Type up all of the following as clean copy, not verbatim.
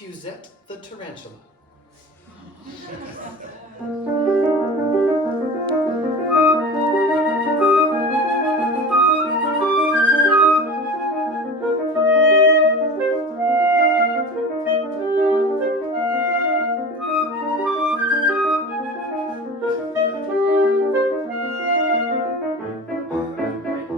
Fuzzette the Tarantula.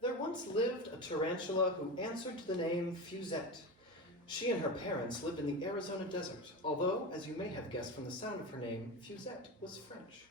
There once lived a tarantula who answered to the name Fuzzette. She and her parents lived in the Arizona desert, although, as you may have guessed from the sound of her name, Fuzzette was French.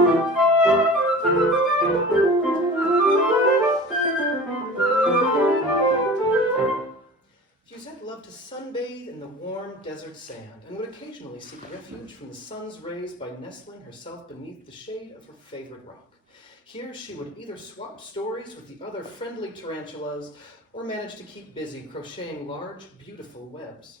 Fuzzette loved to sunbathe in the warm desert sand and would occasionally seek refuge from the sun's rays by nestling herself beneath the shade of her favorite rock. Here she would either swap stories with the other friendly tarantulas or manage to keep busy crocheting large, beautiful webs.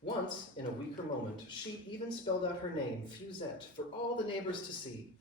Once, in a weaker moment, she even spelled out her name, Fuzzette, for all the neighbors to see.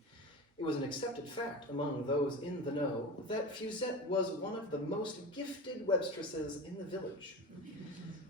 It was an accepted fact among those in the know that Fuzzette was one of the most gifted webstresses in the village.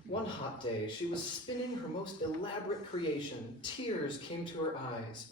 One hot day, she was spinning her most elaborate creation. Tears came to her eyes.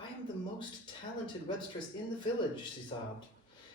"I am the most talented webstress in the village," she sobbed.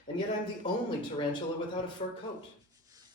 "And yet I'm the only tarantula without a fur coat."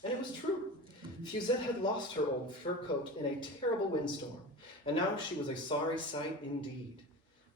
And it was true. Fuzzette had lost her old fur coat in a terrible windstorm, and now she was a sorry sight indeed.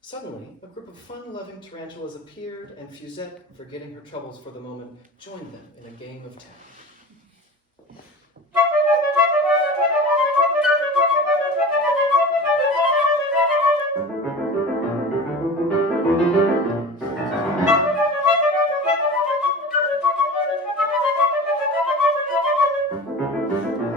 Suddenly, a group of fun-loving tarantulas appeared, and Fuzzette, forgetting her troubles for the moment, joined them in a game of tag.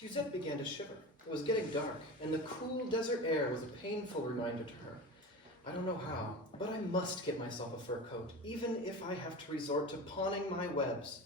Fuzzette began to shiver. It was getting dark, and the cool desert air was a painful reminder to her. "I don't know how, but I must get myself a fur coat, even if I have to resort to pawning my webs."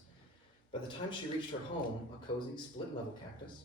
By the time she reached her home, a cozy, split-level cactus,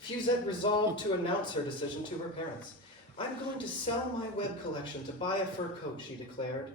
Fuzzette resolved to announce her decision to her parents. "I'm going to sell my web collection to buy a fur coat," she declared.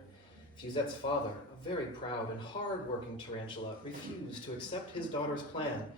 Fuzzette's father, a very proud and hard-working tarantula, refused to accept his daughter's plan.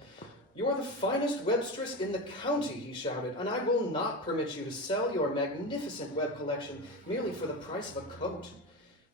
"You are the finest webstress in the county," he shouted, "and I will not permit you to sell your magnificent web collection merely for the price of a coat."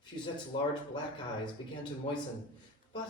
Fuzzette's large black eyes began to moisten. "But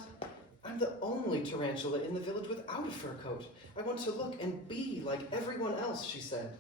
I'm the only tarantula in the village without a fur coat. I want to look and be like everyone else," she said.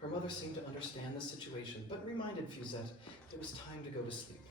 Her mother seemed to understand the situation, but reminded Fuzzette it was time to go to sleep.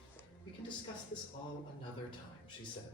"We can discuss this all another time," she said.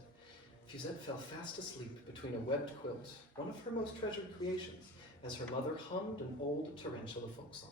Fuzzette fell fast asleep between a webbed quilt, one of her most treasured creations, as her mother hummed an old tarantula folk song.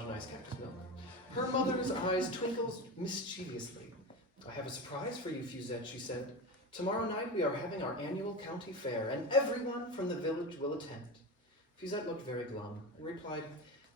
homogenized cactus milk. Her mother's eyes twinkled mischievously. "I have a surprise for you, Fuzzette," she said. "Tomorrow night we are having our annual county fair, and everyone from the village will attend." Fuzzette looked very glum and replied,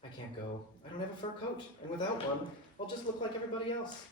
"I can't go. I don't have a fur coat, and without one, I'll just look like everybody else."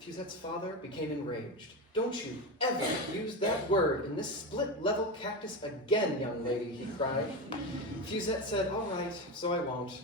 Fuzette's father became enraged. "Don't you ever use that word in this split-level cactus again, young lady," he cried. Fuzzette said, "All right, so I won't."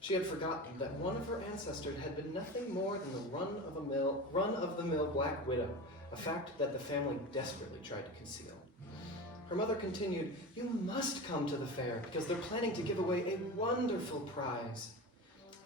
She had forgotten that one of her ancestors had been nothing more than the run-of-the-mill Black Widow, a fact that the family desperately tried to conceal. Her mother continued, "You must come to the fair because they're planning to give away a wonderful prize."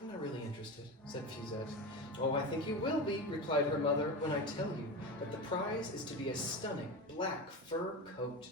"I'm not really interested," said Fuzzette. "Oh, I think you will be," replied her mother, "when I tell you that the prize is to be a stunning black fur coat."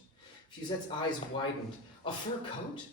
Fuzette's eyes widened. "A fur coat?"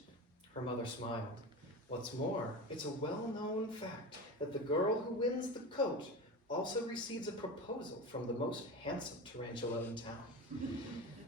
Her mother smiled. "What's more, it's a well-known fact that the girl who wins the coat also receives a proposal from the most handsome tarantula in town."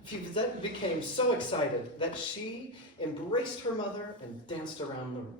Fuzzette became so excited that she embraced her mother and danced around the room.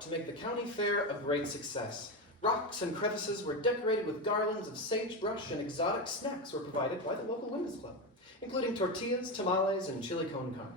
To make the county fair a great success. Rocks and crevices were decorated with garlands of sagebrush, and exotic snacks were provided by the local women's club, including tortillas, tamales, and chili con carne.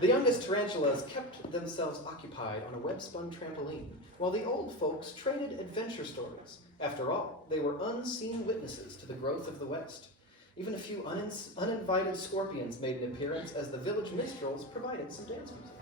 The youngest tarantulas kept themselves occupied on a web-spun trampoline, while the old folks traded adventure stories. After all, they were unseen witnesses to the growth of the West. Even a few uninvited scorpions made an appearance as the village minstrels provided some dance music.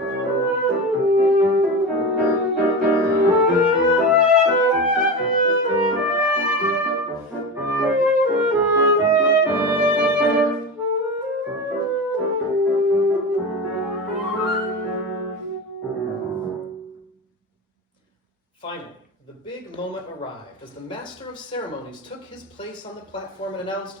Finally, the big moment arrived as the master of ceremonies took his place on the platform and announced,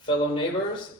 "Fellow neighbors,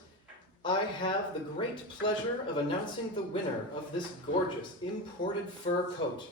I have the great pleasure of announcing the winner of this gorgeous imported fur coat."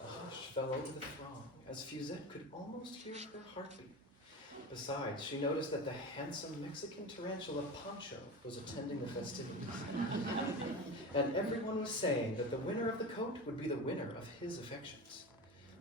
A hush fell over the throng as Fuzzette could almost hear her heartbeat. Besides, she noticed that the handsome Mexican tarantula Pancho was attending the festivities. And everyone was saying that the winner of the coat would be the winner of his affections.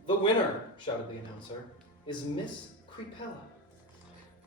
"The winner," shouted the announcer, "is Miss Crepella."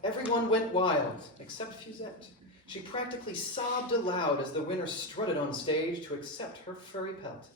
Everyone went wild, except Fuzzette. She practically sobbed aloud as the winner strutted on stage to accept her furry pelt.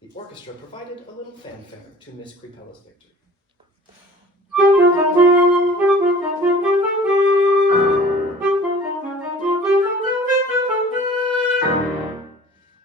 The orchestra provided a little fanfare to Miss Crepella's victory.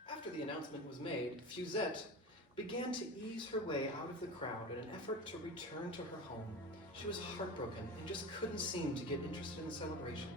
After the announcement was made, Fuzzette began to ease her way out of the crowd in an effort to return to her home. She was heartbroken and just couldn't seem to get interested in the celebration.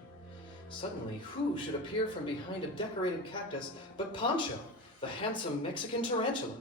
Suddenly, who should appear from behind a decorated cactus but Pancho, the handsome Mexican tarantula?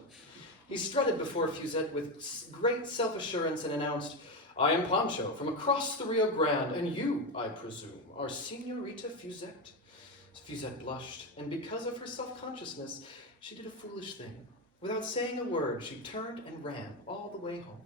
He strutted before Fuzzette with great self-assurance and announced, I am Pancho from across the Rio Grande, and you, I presume, are Senorita Fuzzette. Fuzzette blushed, and because of her self-consciousness, she did a foolish thing. Without saying a word, she turned and ran all the way home.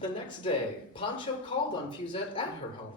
The next day, Pancho called on Fuzzette at her home.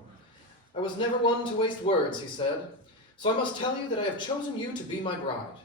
I was never one to waste words, he said, so I must tell you that I have chosen you to be my bride.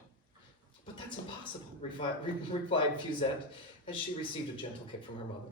But that's impossible, replied Fuzzette, as she received a gentle kick from her mother.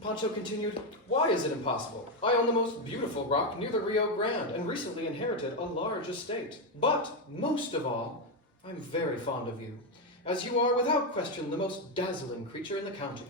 Pancho continued, why is it impossible? I own the most beautiful rock near the Rio Grande and recently inherited a large estate. But, most of all, I'm very fond of you, as you are without question the most dazzling creature in the county.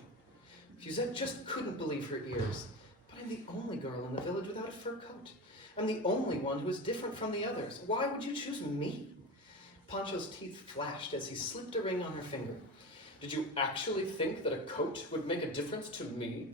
Fuzzette just couldn't believe her ears. But I'm the only girl in the village without a fur coat. I'm the only one who is different from the others. Why would you choose me? Pancho's teeth flashed as he slipped a ring on her finger. Did you actually think that a coat would make a difference to me?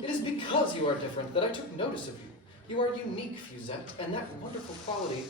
It is because you are different that I took notice of you. You are unique, Fuzzette, and that wonderful quality.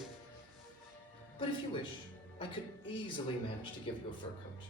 But if you wish, I could easily manage to give you a fur coat.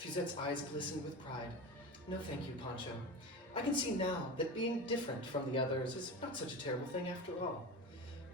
Fuzette's eyes glistened with pride. No, thank you, Pancho. I can see now that being different from the others is not such a terrible thing after all.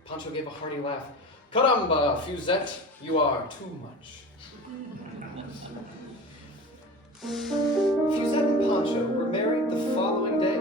Pancho gave a hearty laugh. Caramba, Fuzzette, you are too much. Fuzzette and Pancho were married the following day.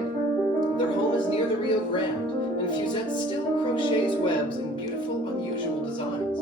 Their home is near the Rio Grande, and Fuzzette still crochets webs in beautiful, unusual designs.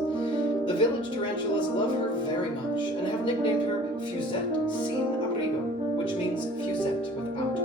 The village tarantulas love her very much and have nicknamed her Fuzzette sin abrigo, which means Fuzzette without